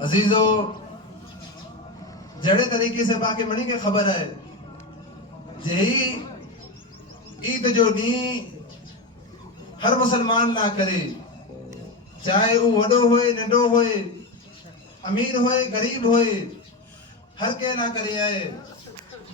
अजीजो जड़े तरीके से बाकी मनी के खबर है यही ईद जो नी हर मुसलमान ना करे, चाहे वो वडो होए नंडो होए, अमीर होए गरीब होए, हर के ना करे है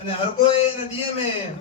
अने हर कोई इन दिए में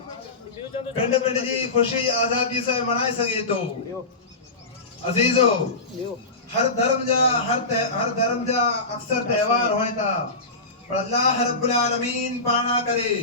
पिंड पिंड जी खुशी आजादी से मनाए सके। तो अजीजो हर धर्म जा अक्सर त्योहार होए था, पर अल्लाह रब्बुल आलमीन पाना करे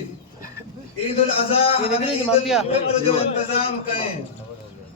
ईद उल अज़हा ईद उल फितर जो इंतजाम करें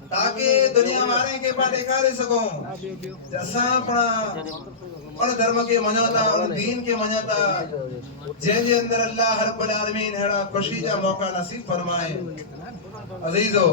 ताकि दुनिया वाले के पास एकारे सको जैसा अपना उन धर्म के मनाता उन दीन के मनाता जे अंदर अल्लाह रब्बुल आलमीन हेड़ा खुशी जा मौका नसीब फरमाए। अजीजो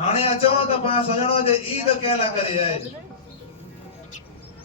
हाने अचो तो पा सजणो जे ईद कहला करे है।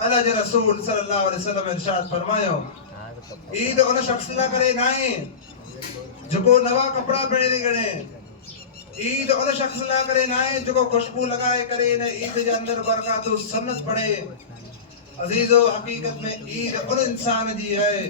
अल्लाह जे रसूल सल्लल्लाहु अलैहि वसल्लम इरशाद फरमायो ईद उन शख्स ला करे नाए जो नवा कपड़ा पहने गणे, ईद उन शख्स ला करे नाए जो खुशबू लगाए करे ने ईद के अंदर बरकत सुन्नत पड़े। अजीजो हकीकत में ईद उन इंसान जी है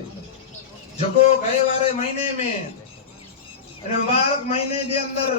जो गए वाले महीने में मुबारक महीने के अंदर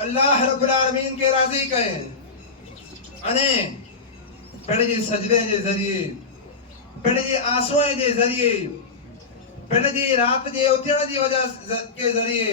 अल्लाह रब्बुल आलमीन के राजी कहे अने पिण जी सजदे जे जरिए पिण जी आंसुओं जे जरिए पिण जी रात जे उथण जी वजह के जरिए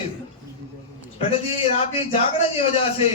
पिण जी रात जागण जी वजह से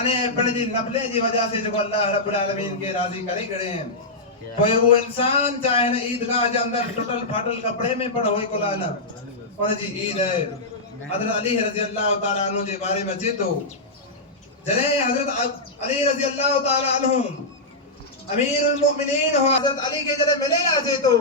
अने पिण जी नफले जी वजह से जो अल्लाह रब्बुल आलमीन के राजी करे गए कोई वो इंसान चाहे न ईदगाह के अंदर टूटल फाटल कपड़े में पड़ होए कोला ना उन जी ईद है। हजरत अली रजी अल्लाह ताला अन्हु के बारे में चेतो जरे हजरत अली रजी अल्लाह ताला अन्हु अमीरुल मोमिनीन हो हजरत अली के जरे मिले ना चेतो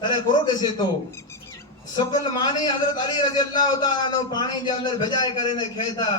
तरे गुरु के चेतो सुकल मानी हजरत अली रजी अल्लाह ताला अन्हु पानी के अंदर भिजाए करे ने खेता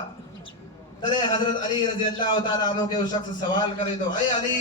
तरे हजरत अली रजी अल्लाह ताला अन्हु के शख्स सवाल करे तो ए अली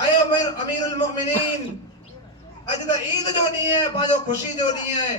ए अमीरुल मोमिनीन अज तो ईद जो नी है पाजो खुशी जो नी है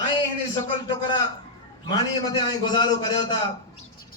आए इने सकल टुकड़ा मानी मते आए गुजारो करयो था।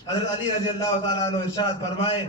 हजरत अली रजी अल्लाह ताला नो इरशाद फरमाए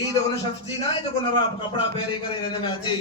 ईद उन शख्स जी ना है जो नवा कपड़ा पहरे करे ने में अची,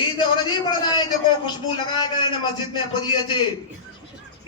ईद उन जी पर ना है जो खुशबू लगाए करे ने मस्जिद में पुजी अची,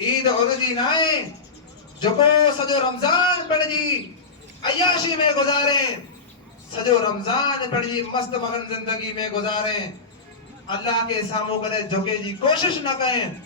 ईद उन जी ना है जो सजो रमजान पड़ जी अय्याशी में गुजारे, सजो रमजान पड़ जी मस्त मगन जिंदगी में गुजारे, अल्लाह के सामो करे झुके जी कोशिश न करें,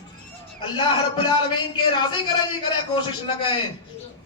अल्लाह रब्बुल आलमीन के राजी करे जी करे कोशिश न करें।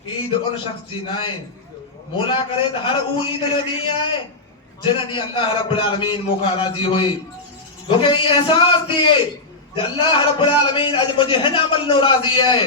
ईद उन शख्स जी नाए मौला करे तो हर ऊ ईद जो दी है जिन दी अल्लाह रब्बुल आलमीन मुका राजी हुई मुझे ये एहसास दिए कि अल्लाह रब्बुल आलमीन आज मुझे हिन अमल नो राजी है,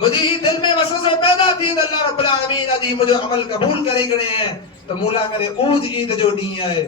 मुझे दिल में वसवसा पैदा थी तो अल्लाह रब्बुल आलमीन आज मुझे अमल कबूल करे गए हैं तो मौला करे ऊज ईद जो दी है।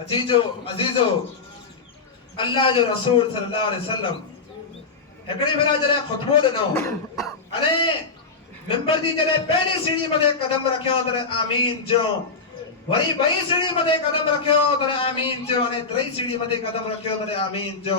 अजीजो अजीजो अल्लाह जो रसूल सल्लल्लाहु अलैहि वसल्लम एकड़े मेरा जरे खुतबो देनो अरे मिंबर दी जरे पहली सीढ़ी मथे कदम रखियो तरे आमीन जो वरी बई सीढ़ी मथे कदम रखियो तरे आमीन जो अने त्री सीढ़ी मथे कदम रखियो तरे आमीन जो।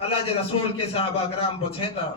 अल्लाह जे रसूल के सहाबा कराम पूछे ता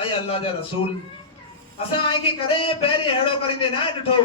ऐ अल्लाह जे रसूल असा आए के कदे पहरी हेड़ो करिंदे ना डठो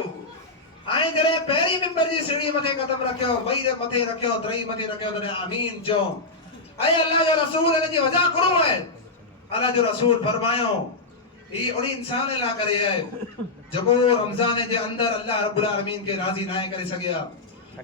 आए जरे पहरी मिंबर जी सीढ़ी मथे कदम रखियो बई रे मथे रखियो त्री मथे रखियो तरे आमीन जो। ऐ अल्लाह जो रसूल ने जी वजह करो है अल्लाह जो रसूल फरमायो ई उनी इंसान ला करे है जको रमजान जे अंदर अल्लाह रब्बुल आलमीन के राजी ना करे सगया,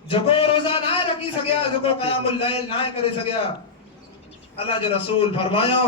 जको रोजा ना रखी सगया, जको कयामुल लैल ना करे सगया। अल्लाह जो रसूल फरमायो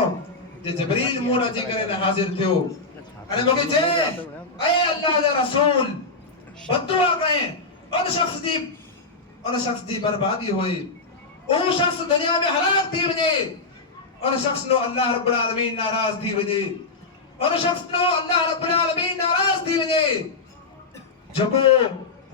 जे जिब्रील मोला जी करे हाजिर थियो अने मगे जे ए अल्लाह जो रसूल बदुआ कहे उन शख्स दी बर्बादी होई, ओ शख्स दुनिया में हलाक थी वजे, उन शख्स नो अल्लाह रब्बुल आलमीन नाराज थी वजे, उन शख्स नो अल्लाह रब्बुल आलमीन नाराज थी वजे जको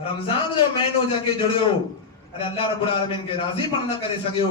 रमजान जो महीनो जाके जुड़ियो अरे अल्लाह रब्बुल आलमीन के राजी पण न करे सगियो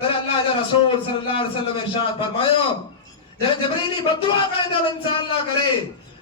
तर अल्लाह जो रसूल सल्लल्लाहु अलैहि वसल्लम इरशाद फरमायो जब जिब्रील बदुआ करे तो इंसान ला करे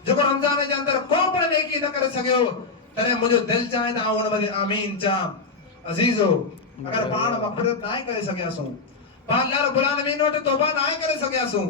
जको रमजान के अंदर को पण नेकी न करे सगियो तरे मुझे दिल चाहे ता उन बदे आमीन चा। अजीजो अगर पाण मगफिरत ना करे सगिया सो पा अल्लाह रब्बुल आलमीन वट तौबा ना करे सगिया सो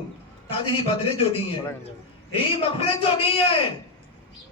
ताजी ही बदले जो दी है ही मगफिरत जो दी है।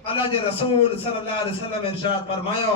अल्लाह के रसूल सल्लल्लाहु अलैहि वसल्लम इरशाद फरमायो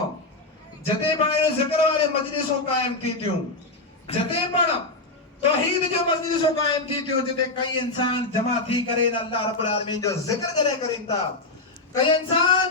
जते पण ज़िक्र वाले मजलिसूं कायम थी थियूं, जते पण तौहीद जो मजलिसूं कायम थी थियूं, जिते कई इंसान जमा थी करे अल्लाह रब्बुल आलमीन जो ज़िक्र जॾहिं करेनि था, कई इंसान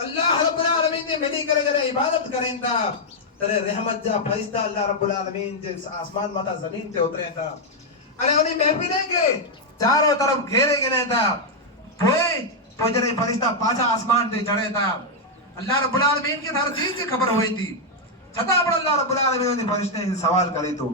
अल्लाह रब्बुल आलमीन जे मिली करे जॾहिं इबादत करेनि था, तॾहिं रहमत जा फरिश्ता अल्लाह रब्बुल आलमीन जे आसमान मां ज़मीन ते उतरनि था अने उन महफिल के चारों तरफ घेरे गिने था। पोइ जॾहिं फरिश्ता पाछा आसमान ते चढ़े था, अल्लाह रब्बुल आलमीन खे हर चीज जी ख़बर हुई थी, छतां पण अल्लाह रब्बुल आलमीन उन फरिश्ते से सवाल करे थो,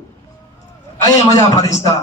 ऐं मुंहिंजा फरिश्ता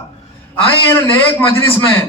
आहिनि नेक मजलिस में,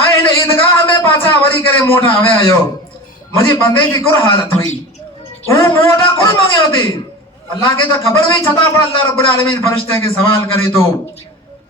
आहिनि ईदगाह में पाछा वरी करे मूं वटां आया आहियो, मुंहिंजे बंदे जी कुर हालत हुई, हू मूं वटां कुर मंगियो थी, अल्लाह खे त ख़बर हुई, छतां पण अल्लाह रब्बुल आलमीन फरिश्ते खे सवाल करे थो,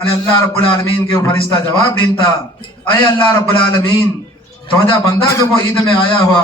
अने अल्लाह रब्बुल आलमीन खे फरिश्ता जवाब ॾिन था, ऐं अल्लाह रब्बुल आलमीन तुंहिंजा बंदा जेको ईद में आया हुआ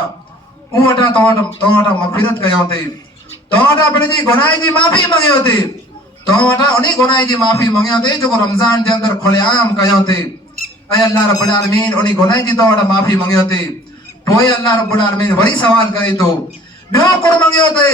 उन वटां तो वटां मग़फ़िरत कयो थी, तो वटां पंहिंजी गुनाह जी माफ़ी मंगियो थी, तो वटां उन गुनाह जी माफ़ी मंगियो थी जेको रमज़ान जे अंदरि खुलेआम कयो थी, ऐं अल्लाह रब्बुल आलमीन उन गुनाह जी तो वटां माफ़ी मंगियो थी। पोइ अल्लाह रब्बुल आलमीन वरी सवाल करे थो, ॿियो कुर मंगियो थी,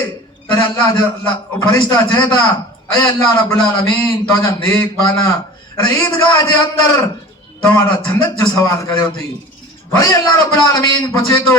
तॾहिं अल्लाह फरिश्ता चए था, ऐं अल्लाह रब्बुल आलमीन तुंहिंजा नेक बाना ईदगाह जे अंदरि तो वटां जन्नत जो सवाल कयो थी। वरी अल्लाह रब्बुल आलमीन पूछे थो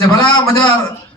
जे भला मुंहिंजा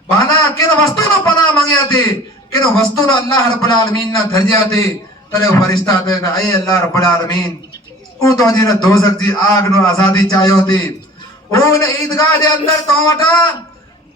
बाना किन वस्तु नो पनाह मंगिया थी, किन वस्तु नो अल्लाह रब्बुल आलमीन ना धरजिया थी, तॾहिं फरिश्ता चए था, ऐं अल्लाह रब्बुल आलमीन तूं तुंहिंजी दोज़ख जी आग नो आज़ादी चाहियो थी, उन ईदगाह जे अंदरि तो वटां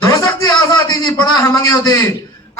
दोज़ख जी आज़ादी जी पनाह मंगियो थी,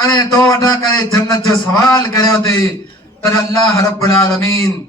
अने तो वटां करे जन्नत जो सवाल कयो थी, तॾहिं अल्लाह रब्बुल आलमीन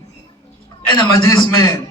इन मजलिस में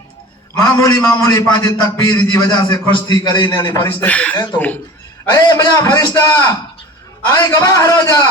मामूली पंहिंजे तकबीर जी वजह से खुश थी करे इन फरिश्ते खे चए थो, ऐं मुंहिंजा फरिश्ता ऐं गवाह रोजा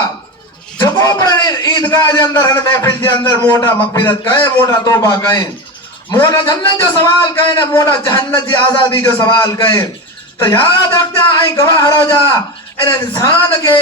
जेको पण ईदगाह जे अंदरि हिन महफ़िल जे अंदरि मूं वटां मग़फ़िरत कए, मूं वटां तौबा कए, मूं वटां जन्नत जो सवाल कए न मूं वटां जहन्नत जी आज़ादी जो सवाल कए, त यादि रखजा ऐं गवाह रोजा इन इंसान खे,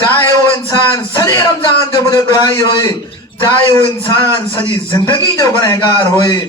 चाहे वो इंसान सॼे रमज़ान जो मुंहिंजो ॾुआई हुए, चाहे वो इंसान सॼी ज़िंदगी जो गुनहगार हुए,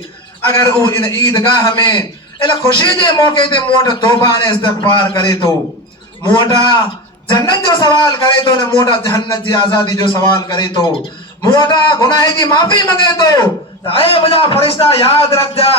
अगर वो इन ईदगाह में इन खुशी जे मौके ते मूं वटि तौबा ऐं इस्तिग़फ़ार करे थो, मूं वटां जन्नत जो सवाल करे थो, न मूं वटां जहन्नत जी आज़ादी जो सवाल करे थो, मूं वटां गुनाह जी माफ़ी मंगे थो, त ऐं मुंहिंजा फरिश्ता यादि रखजा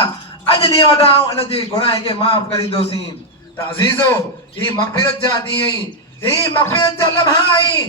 अॼु ॾींहुं वटां उन जे गुनाह खे माफ़ करींदोसीं। त अज़ीज़ो ही मग़फ़िरत जा ॾींहं आहिनि, ही मग़फ़िरत जा लम्हा आहिनि,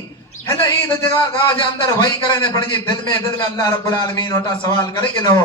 हिन ईद गाह जे अंदरि वेही करे न पंहिंजे दिलि में अल्लाह रब्बुल आलमीन वटां सवाल करे गिनो,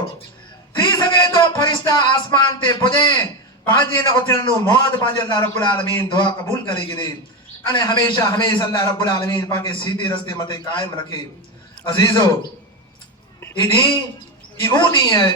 थी सके तो फरिश्ता आसमान ते पुॼे, पंहिंजे न उथण मौत पंहिंजे अल्लाह रब्बुल आलमीन दुआ क़बूल करे गिने, अने हमेशा अल्लाह रब्बुल आलमीन पाके सीधे रस्ते मथे कायम रखे। अज़ीज़ो ई ॾींहुं है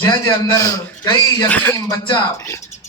जंहिंजे अंदरि कई यतीम बच्चा,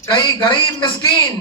कई गरीब मिस्कीन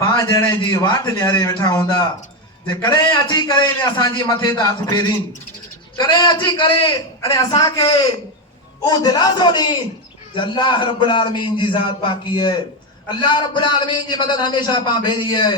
पांच ॼणे जी वाट निहारे वेठा हूंदा, जे कॾहिं अची करे असांजी मथे ते हथ फेरीन, कॾहिं अची करे अने असांखे वो दिलासो ॾीन जे अल्लाह रब्बुल आलमीन जी ज़ात बाक़ी है, अल्लाह रब्बुल आलमीन जी मदद हमेशा पां भेरी है।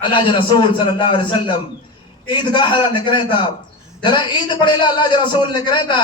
अल्लाह जे रसूल सल्लल्लाहु अलैहि वसल्लम ईदगाह ला निकिरे था, जॾहिं ईद पढ़ेला अल्लाह जे रसूल निकिरे था,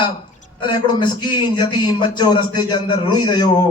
तॾहिं हिकिड़ो मिस्कीन यतीम बच्चो रस्ते जे अंदरि रोई रहियो हो।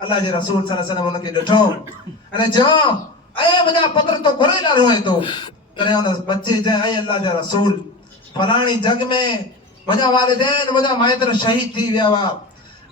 अल्लाह जे रसूल सल्लल्लाहु अलैहि वसल्लम उनखे ॾिठो अने चयो, ऐं मुंहिंजा पुत्र तो घुरे लाइ रोए थो, तॾहिं उन बच्चे चयो, ऐं अल्लाह जा रसूल फलाणी जग में मुंहिंजा वालिदैन मुंहिंजा माइट शहीद थी विया हुआ,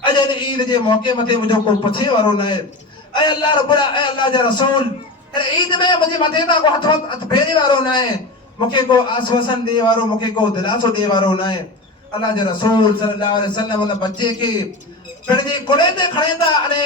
अॼु हिन ईद जे मौके मथे मुंहिंजो को पुछे वारो न आहे, ऐं अल्लाह जा रसूल ईद में मुंहिंजे मथे तां को हथ फेरे वारो न आहे, मूंखे को आश्वासन ॾिए वारो, मूंखे को दिलासो ॾिए वारो न आहे। अल्लाह जे रसूल सल्लल्लाहु अलैहि वसल्लम उन बच्चे खे पंहिंजे कुड़े ते खणे था अने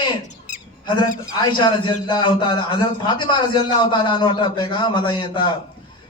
हज़रत आयशा रज़ी अल्लाह ताला, हज़रत फातिमा रज़ी अल्लाह ताला वटां पैगाम हलाइनि था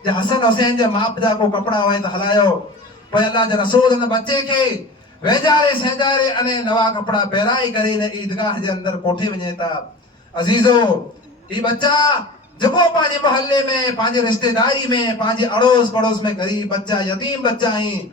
जे हसन हुसैन जे माप जा को कपड़ा हुआ त हलायो। पोइ अल्लाह जे रसूल उन बच्चे खे वेझारे सेंजारे अने नवा कपड़ा पहिराए करे इन ईदगाह जे अंदरि कोठे वञे था। अज़ीज़ो ही बच्चा जेको पंहिंजे मोहल्ले में, पंहिंजे रिश्तेदारी में, पंहिंजे अड़ोस पड़ोस में गरीब बच्चा, यतीम बच्चा आहिनि,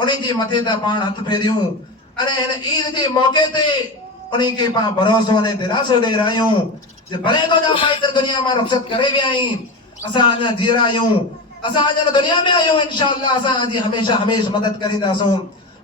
उन्हीं जे मथे ते पाण हथ फेरियूं अने हिन ईद जे मौके ते उन्हीं खे पाण भरोसो अने दिलासो ॾेई रहियूं जे भले तुंहिंजा माइट दुनिया मां रुख़सत करे विया आहिनि, असां अञा जी रहिया आहियूं, असां अञा दुनिया में आहियूं, इंशाअल्लाह असां जी हमेशा मदद करींदासूं।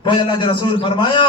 पोइ अल्लाह जो रसूल फरमायो,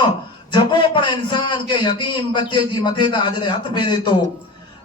जेको पण इंसान के यतीम बच्चे जी मथे ते जॾहिं हथ फेरे थो,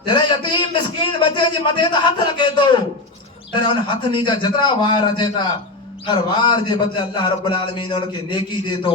जॾहिं यतीम मिस्कीन बच्चे जे मथे ते हथ रखे थो, तने उन हथ नीचा जतरा वार अचे था हर वार जे बदले अल्लाह रब्बुल आलमीन उनके नेकी दे तो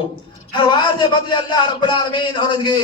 हर वार जे बदले अल्लाह रब्बुल आलमीन उनके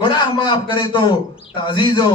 गुनाह माफ करे तो अजीजो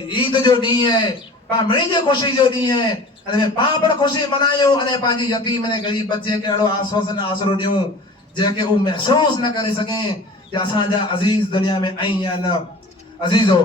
ईद जो ॾींहुं है पा मिणी जे ख़ुशी जो ॾींहुं है अने पा पर ख़ुशी मनायूं अने पंहिंजी यतीम ने गरीब बच्चे के अहिड़ो आश्वासन आसरो ॾियूं जेके हू महसूस न करे सघे कि असांजा अजीज दुनिया में आहिनि या न अजीजो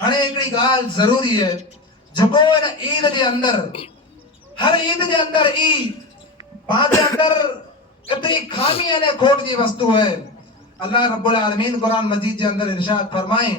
हाणे हिकिड़ी ॻाल्हि ज़रूरी है जेको इन ईद जे अंदरि हर ईद जे अंदरि ई पंहिंजे अंदरि एतिरी खामी अने खोट जी वस्तु है अल्लाह रब्बुल आलमीन कुरान मजीद के अंदर इरशाद फरमाए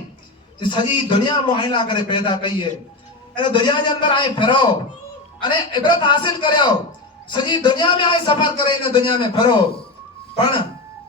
कि सजी दुनिया मुआइना करे पैदा कई है इन दुनिया के अंदर आए फिरो अने इबरत हासिल करियो सजी दुनिया में आए सफर करे इन दुनिया में फिरो पण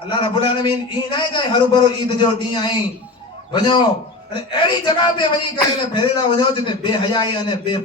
अल्लाह रब्बुल आलमीन ई न जाए हरु भरो ईद जो डी आई वञो अने एड़ी जगह पे वञी करे फेरेला वञो जिते बेहयाई अने बे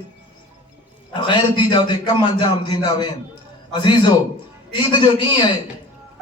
गैरती जा उते कम अंजाम थींदा वेन अजीजो ईद जो डी है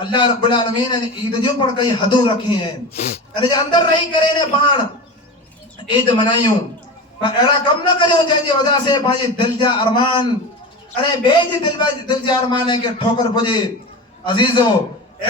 अल्लाह रब्बुल आलमीन ने ईद जो पण कई हदूं रखी हैं अने जे अंदर रही करे ने पाण ईद मनायूं पर एड़ा कम न करियो जंहिंजी वजह से पंहिंजे दिल जा अरमान अने बे जे दिल जा अरमान के ठोकर पुजे अजीजो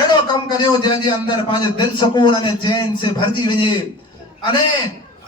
एड़ो कम करियो जंहिंजे अंदर पंहिंजो दिल सुकून अने चैन से भरजी वञे अने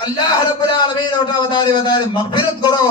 अल्लाह रब्बुल आलमीन वटा वधारे मग़फ़िरत करो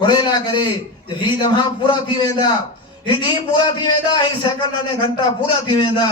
कुरेला करे ही लम्हा पूरा थी वेंदा ही डी पूरा थी वेंदा ही सेकंड अने घंटा पूरा थी वेंदा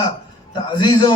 त अजीजो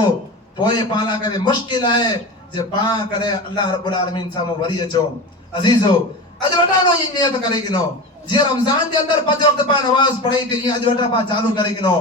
पोए पाला करे मुश्किल है जे पा करे अल्लाह रब्बुल आलमीन सामो वरी अचो अजीजो अज वटा नो ये नियत करे किनो जे रमजान के अंदर 5 वक्त पा नमाज पढ़ी थी अज वटा पा चालू करे किनो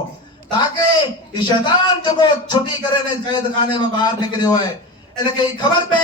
ताकि ये शैतान जो छुट्टी करे ने कैद खाने में बाहर निकलियो है इनके खबर पे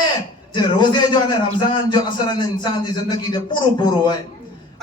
जे रोजे जो ने रमजान जो असर ने इंसान की जिंदगी दे पूरो है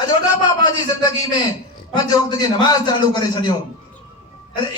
अज वटा पा पाजी जिंदगी में 5 वक्त की नमाज चालू करे छडियो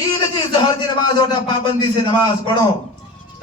ईद जी ज़हर की नमाज वटा पाबंदी से नमाज पढ़ो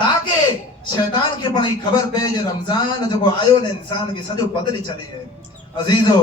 ताकि शैतान के पण खबर पे जे रमजान जो आयो ने इंसान के सजो बदली चले है अजीजो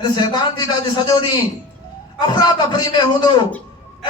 अने शैतान जी दा जे सजो नी अफरा तफरी में हुंदो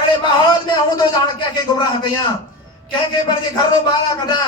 एड़े माहौल में हुंदो जान के गुमराह कया के पर जे घर रो बारा कढा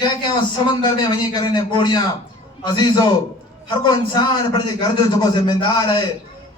के समंदर में वही करे ने बोड़िया अजीजो हर को इंसान पर जे घर जो जो जिम्मेदार है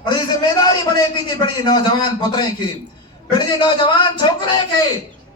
और ये जिम्मेदारी बने थी बड़ी नौजवान पुत्रे की बड़ी नौजवान छोकरे के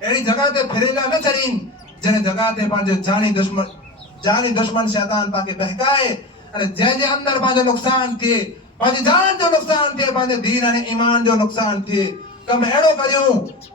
एड़ी जगह ते फिरेला न चरीन जने जगह ते पांजो जानी दुश्मन शैतान पाके बहकाए अरे जे अंदर पांजो नुकसान थे पांजी जान जो नुकसान थे पांजे दीन अने ईमान जो नुकसान थे कम एड़ो करियो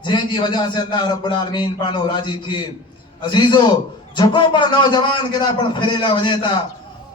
जे जी वजह से अल्लाह रब्बुल आलमीन पानो राजी थी अजीजो जको पर नौजवान केड़ा पर फिरेला वनेता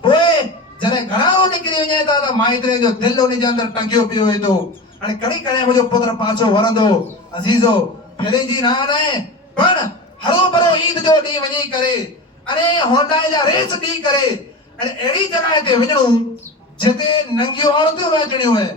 पोए जने घणाओ निकरी वनेता त माइत्रे जो दिल उनी जे अंदर टंगियो पियो है तो अने कड़ी कड़े मुजो पुत्र पाछो वरंदो अजीजो फिरे जी ना ने पर हरो भरो ईद जो डी वनी करे अने होंडाई जा रेस डी करे अने एड़ी जगह ते वणो जते नंगियो औरतों बैठणियो है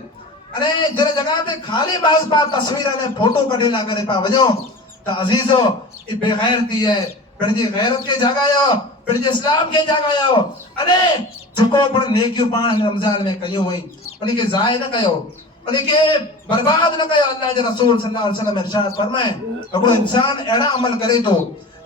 अने जरे जगह ते खाली बास पा तस्वीर अने फोटो कढेला करे पा वणो त अजीजो ई बेगैरती है पंहिंजी गैरत के जगायो पंहिंजे इस्लाम के जगायो अने झुको पण नेकियो पाण रमजान में कयो वई उनके जाय न कयो उनके बर्बाद न कयो अल्लाह के रसूल सल्लल्लाहु अलैहि वसल्लम इरशाद फरमाए हकड़ो इंसान एड़ा अमल करे तो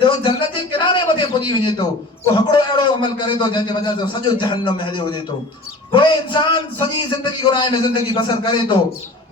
जो जन्नत के किनारे मथे पुजी वने तो वो हकड़ो एड़ो अमल करे तो जंहिंजी वजह से सजो जहन्नम में हलियो वने तो कोई इंसान सजी जिंदगी गुनाह में जिंदगी बसर करे तो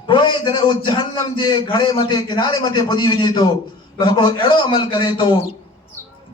कोई जने वो जहन्नम जे घड़े मथे किनारे मथे पुजी वने तो हकड़ो एड़ो अमल करे तो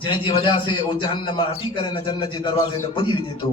जंहिंजी वजह से वो जहन्नम हटी करे न जन्नत जे दरवाजे ते पुजी वने तो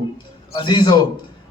अजीजो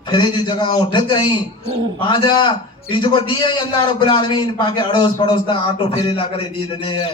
फिरे जी जगहों ढक गई पांजा ई जो डी है अल्लाह रब्बुल आलमीन पाके अड़ोस पड़ोस दा आटो फेरेला करे दी दने है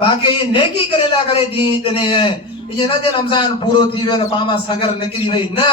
बाकी ये नेकी करेला करे दी दने है ये न जे रमजान पूरो थी वे पामा सगर निकली वई ना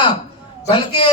बल्कि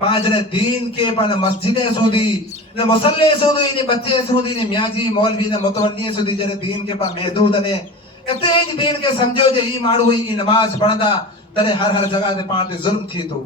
पांच ने दीन के पन मस्जिदे सुधी ने मुसल्ले सुधी ने बच्चे सुधी ने मियाजी मौलवी ने मुतवल्ली सुधी जने दीन के पा महदूद ने इते ही दीन के समझो जे ई माण्हू ई नमाज पढ़ंदा तने हर जगह ते पाण ते जुल्म थी तो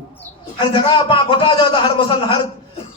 हर जगह पा कोटा जो हर मुसल हर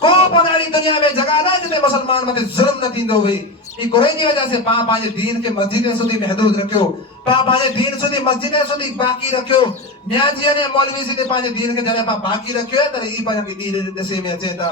को पनाड़ी दुनिया में जगह ना जिते मुसलमान मते जुल्म न थींदो वे ई कोई जी वजह से पा पाजे दीन के मस्जिदे सुधी महदूद रखियो पा पाजे दीन सुधी मस्जिदे सुधी बाकी रखियो न्याजी ने मौलवी से पाजे दीन के जरे पा बाकी रखियो त ई पाजे दीन दसे में अचेता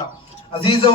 अजीजो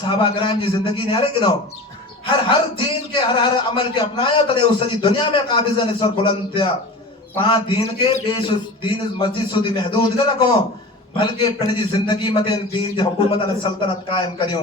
सहाबा कराम जी जिंदगी ने हरे किनो हर दीन के हर अमल के अपनाया तने उस सजी दुनिया में काबिज ने सर बुलंद थिया पा दीन के बेस दीन मस्जिद सुधी महदूद न रखो बल्कि पंहिंजी जिंदगी मते दीन जी हुकूमत अने सल्तनत कायम करियो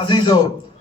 अजीजो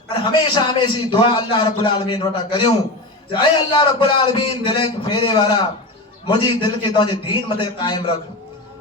अने हमेशा हमेशा दुआ अल्लाह रब्बुल आलमीन वटा करियूं ऐ अल्लाह रब्बुल आलमीन दिल फेरे वारा मुझी दिल के तुझे दीन मते कायम रख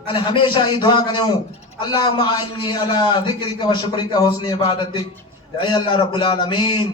अने हमेशा ही दुआ करियूं अल्लाहुम्मा इन्नी अला ज़िक्रिका व शुक्रिका हुस्न इबादतिक ऐ अल्लाह रब्बुल आलमीन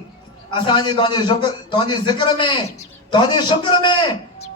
असांजे तुझे ज़िक्र में तुझे शुक्र में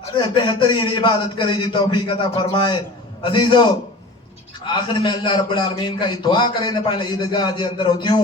अरे बेहतरीन इबादत करे जी तौफीक अता फरमाए। अजीजो आखिर में अल्लाह रब्बुल आलमीन का दुआ करे न पाण ईदगाह जे अंदर होतियूं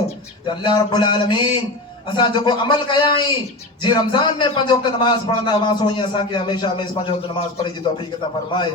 अल्लाह रब्बुल आलमीन असा जो अमल कयाई जी रमजान में 5 वक्त नमाज पढ़ना वासो ही असा के हमेशा हमेशा 5 वक्त नमाज पढ़ी जी तौफीक अता फरमाए।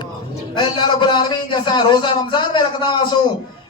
अल्लाह रब्बुल आलमीन जैसा रोजा रमजान में रखना वासो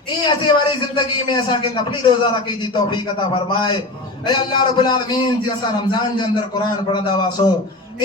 ई अचे वाली जिंदगी में असा के नफली रोजा रखी जी तौफीक अता फरमाए। अल्लाह रब्बुल आलमीन जैसा रमजान के अंदर कुरान पढ़ना वासो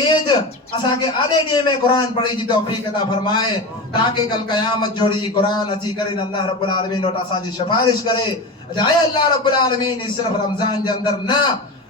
ईद असा के आधे ॾींहं में कुरान पढ़ी जी तौफीक अता फरमाए ताकि कल कयामत जोड़ी कुरान अची करे अल्लाह रब्बुल आलमीन वटा असा जी सिफारिश करे जाए अल्लाह रब्बुल आलमीन सिर्फ रमजान के अंदर ना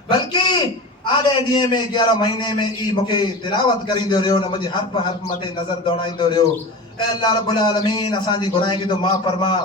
बल्कि आधे ॾींहं में 11 महीने में ई मुखे तिलावत करींदो रहियो न मुझे हर्फ मथे नजर दौड़ाईंदो रहियो। अल्लाह रब्बुल आलमीन असा जी गुनाह की तो माफ फरमा।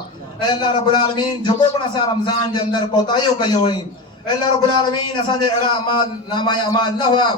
अल्लाह रब्बुल आलमीन जो को असा रमजान के अंदर कोताहियूं कयूं हुई अल्लाह रब्बुल आलमीन असा जे अड़ा अमाल नामा अमाल न हुआ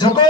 जो को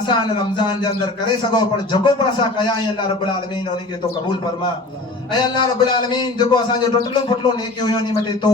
असा रमजान के अंदर करे सको पर जो को असा कया अल्लाह रब्बुल आलमीन उन्हीं के तो कबूल फरमा। ऐ अल्लाह रब्बुल आलमीन जो को असा जो टुटलो फुटलो नेकी हुई उन्हीं मते तू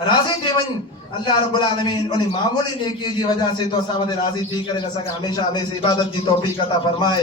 राजी थी वन अल्लाह रब्बुल आलमीन उन्हीं मामूली नेकी की वजह से तो असा मते राजी थी करे असा के हमेशा हमेशा इबादत की तौफीक अता फरमाए।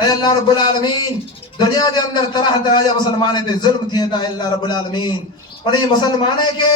ऐ अल्लाह रब्बुल आलमीन दुनिया के अंदर तरह तरह जा मुसलमान ते जुल्म थिए ता अल्लाह रब्बुल आलमीन उन्हीं मुसलमान के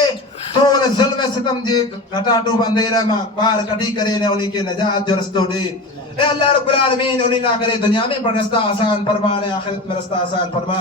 तो उन जुल्म सितम जे घटाटू अंधेरा में बाहर कढी करे ने उन्हीं के नजात जो रस्तो दे। ए अल्लाह रब्बुल आलमीन उन्हीं ना करे दुनिया में पर रास्ता आसान फरमा ने आखिरत में रास्ता आसान फरमा।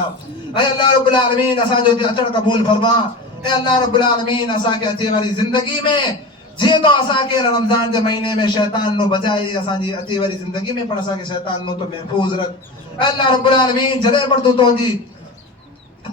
ए अल्लाह रब्बुल आलमीन असा जो अचण कबूल फरमा। ए अल्लाह रब्बुल आलमीन असा के अचे वाली जिंदगी में जे तो असा के रमजान के महीने में शैतान नु बचाई असा जी अचे वाली जिंदगी में पर असा के शैतान नु तो महफूज रख। अल्लाह रब्बुल आलमीन जदे पर तो जी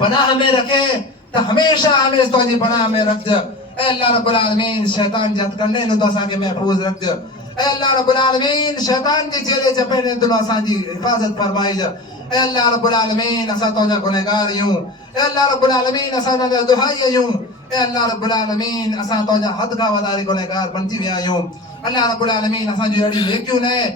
पनाह में रखे तो हमेशा हमें तो जी पनाह में रख जा। ए अल्लाह रब्बुल आलमीन शैतान जत करने नु तो असा के महफूज रख जा। ए अल्लाह रब्बुल आलमीन शैतान जी चेले चपेने तो असा जी हिफाजत फरमाई जा। ए अल्लाह रब्बुल आलमीन असा तो जा गुनहगार यूं ए अल्लाह रब्बुल आलमीन असा तो दुहाई यूं ए अल्लाह रब्बुल आलमीन असा तो जा हद का वदारी गुनहगार बनजी विया यूं। अल्लाह रब्बुल आलमीन असा जो अड़ी नेकियूं ने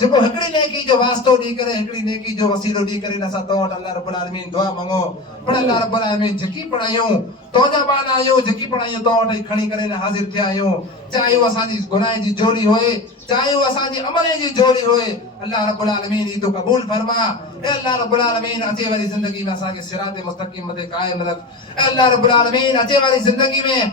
जो हिकड़ी नेकी जो वास्तो दी करे हिकड़ी नेकी जो वसीलो दी करे असा तो अल्लाह रब्बुल आलमीन दुआ मांगो पर अल्लाह रब्बुल आलमीन जकी पढ़ायूं तो जा बाना आयो जकी पढ़ायूं तो खणी करे हाजिर थिया आयूं चाहे वो असा जी गुनाह जी जोड़ी होए चाहे वो असा जी अमल जी जोड़ी होए अल्लाह रब्बुल आलमीन ई तो कबूल फरमा। ए अल्लाह रब्बुल आलमीन अचे वाली जिंदगी में असा के सिरात मुस्तकीम मते कायम रख। ए अल्लाह रब्बुल आलमीन अचे वाली जिंदगी में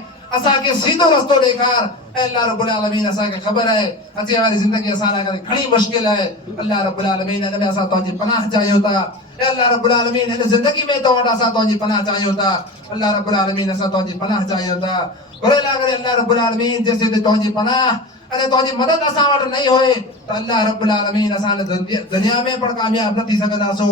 असा के सीधो रस्तो देखार। अल्लाह रब्बुल आलमीन असा के खबर है अचे वाली जिंदगी असा ना करे खणी मुश्किल है। अल्लाह रब्बुल आलमीन ने असा तो जी पनाह चाहियो ता ए अल्लाह रब्बुल आलमीन ने जिंदगी में तो असा तो जी पनाह चाहियो ता अल्लाह रब्बुल आलमीन असा तो जी पनाह चाहियो ता करे लागे अल्लाह रब्बुल आलमीन जैसे तो जी पनाह अने तो जी मदद असा वट नहीं होए तो अल्लाह रब्बुल आलमीन असा ने दुनिया में पर कामयाब न थी सकदा सो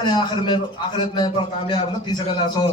अने आखिरत में पर कामयाब न थी सकदा सो।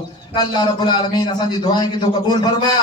अल्लाह रब्बुल आलमीन असा जी दुआएं के तो कबूल फरमा।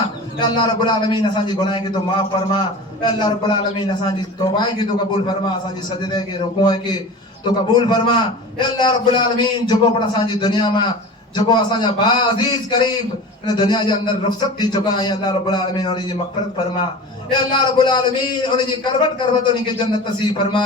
अल्लाह रब्बुल आलमीन असा जी गुनाह के तो माफ फरमा। अल्लाह रब्बुल आलमीन असा जी तौबाएं के तो कबूल फरमा असा जी सजदे के रुकूअ के तो कबूल फरमा। अल्लाह रब्बुल आलमीन जो को असा जी दुनिया में जो को असा जा बाजीज करीब दुनिया के अंदर रुखसत थी चुका है अल्लाह रब्बुल आलमीन उन्हीं की मग़फ़िरत फरमा। ए अल्लाह रब्बुल आलमीन उन्हीं की करवट उन्हीं की जन्नत नसीब फरमा।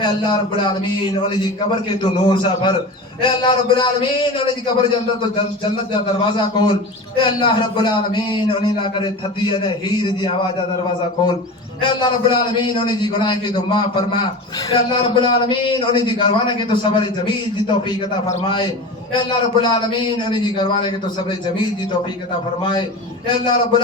ए अल्लाह रब्बुल आलमीन उन्हीं की कब्र के तो नूर सा भर। ए अल्लाह रब्बुल आलमीन उन्हीं की कब्र जन्नत तो जन्नत का दरवाजा खोल। ए अल्लाह रब्बुल आलमीन उन्हीं ना करे थदी ने हीर दी आवाज का दरवाजा खोल। ए अल्लाह रब्बुल आलमीन उन्हीं की गुनाह के तो माफ फरमा। ए अल्लाह रब्बुल आलमीन उन्हीं की घरवाले के तो सब्र जमील की तौफीक अता फरमाए। ए अल्लाह रब्बुल आलमीन उन्हीं की घरवाले के तो सब्र जमील की तौफीक अता फरमाए। ए अल्लाह रब्बुल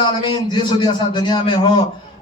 आलमीन जिस दिन असा दुनिया में हो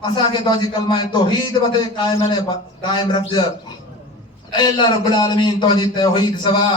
असा के तो जी कलमा तौहीद मते कायम रख जा। ए अल्लाह रब्बुल आलमीन तो जी तौहीद सवा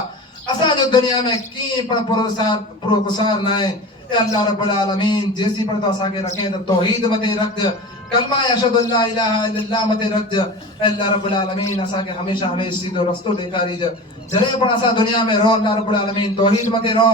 असा जो दुनिया में की पर पुरस्कार ना है। ए अल्लाह रब्बुल आलमीन जैसी पर तो असा के रखे तो तौहीद मते रख जा कलमा अशहदु अल्ला इलाहा इल्लल्लाह मते रख जा। अल्लाह रब्बुल आलमीन असा के हमेशा हमें सीधो रास्तो दिखारी जा। जरे पर असा दुनिया में रो अल्लाह रब्बुल आलमीन तौहीद मते रो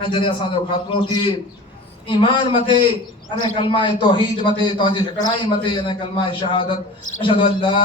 ऐं जरे असा जो खात्मो थी ईमान मते अने कलमा तौहीद मते तौजी हिकड़ाई मते अने कलमा शहादत अशहदु अल्ला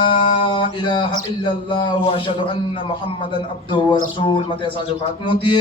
इलाहा इल्लल्लाह व अशहदु अन्न मुहम्मदन अब्दुहु व रसूल मते असा जो खात्मो थी।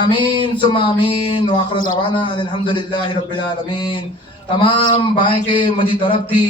आमीन सुम्मा आमीन व आखिर दवाना अनिल हम्दुलिल्लाहि रब्बिल आलमीन। तमाम भाई के मुझी तरफ थी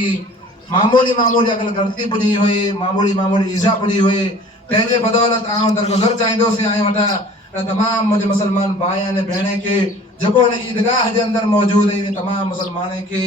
मामूली मामूली अगर गलती पुजी हुई मामूली मामूली ईजा पुजी हुई तेजे बदौलत आऊं दरगुजर चाहिंदो से आए वटा तमाम मुझे मुसलमान भाई ने बहने के जो ने ईदगाह के अंदर मौजूद है तमाम मुसलमान के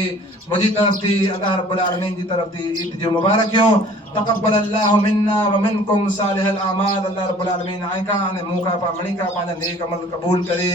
मुझी तरफ थी अल्लाह रब्बुल आलमीन की तरफ थी ईद जो मुबारक हो तकब्बल अल्लाह मिन्ना व मिनकुम सालिहल आमाल अल्लाह रब्बुल आलमीन आयका ने मुका पा मणि का पाना नेक अमल कबूल करे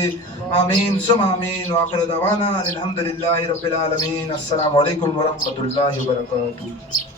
आमीन सुम आमीन व आखिर दवाना अल्हम्दुलिल्लाहि रब्बिल आलमीन अस्सलामु अलैकुम व रहमतुल्लाहि व बरकातहू।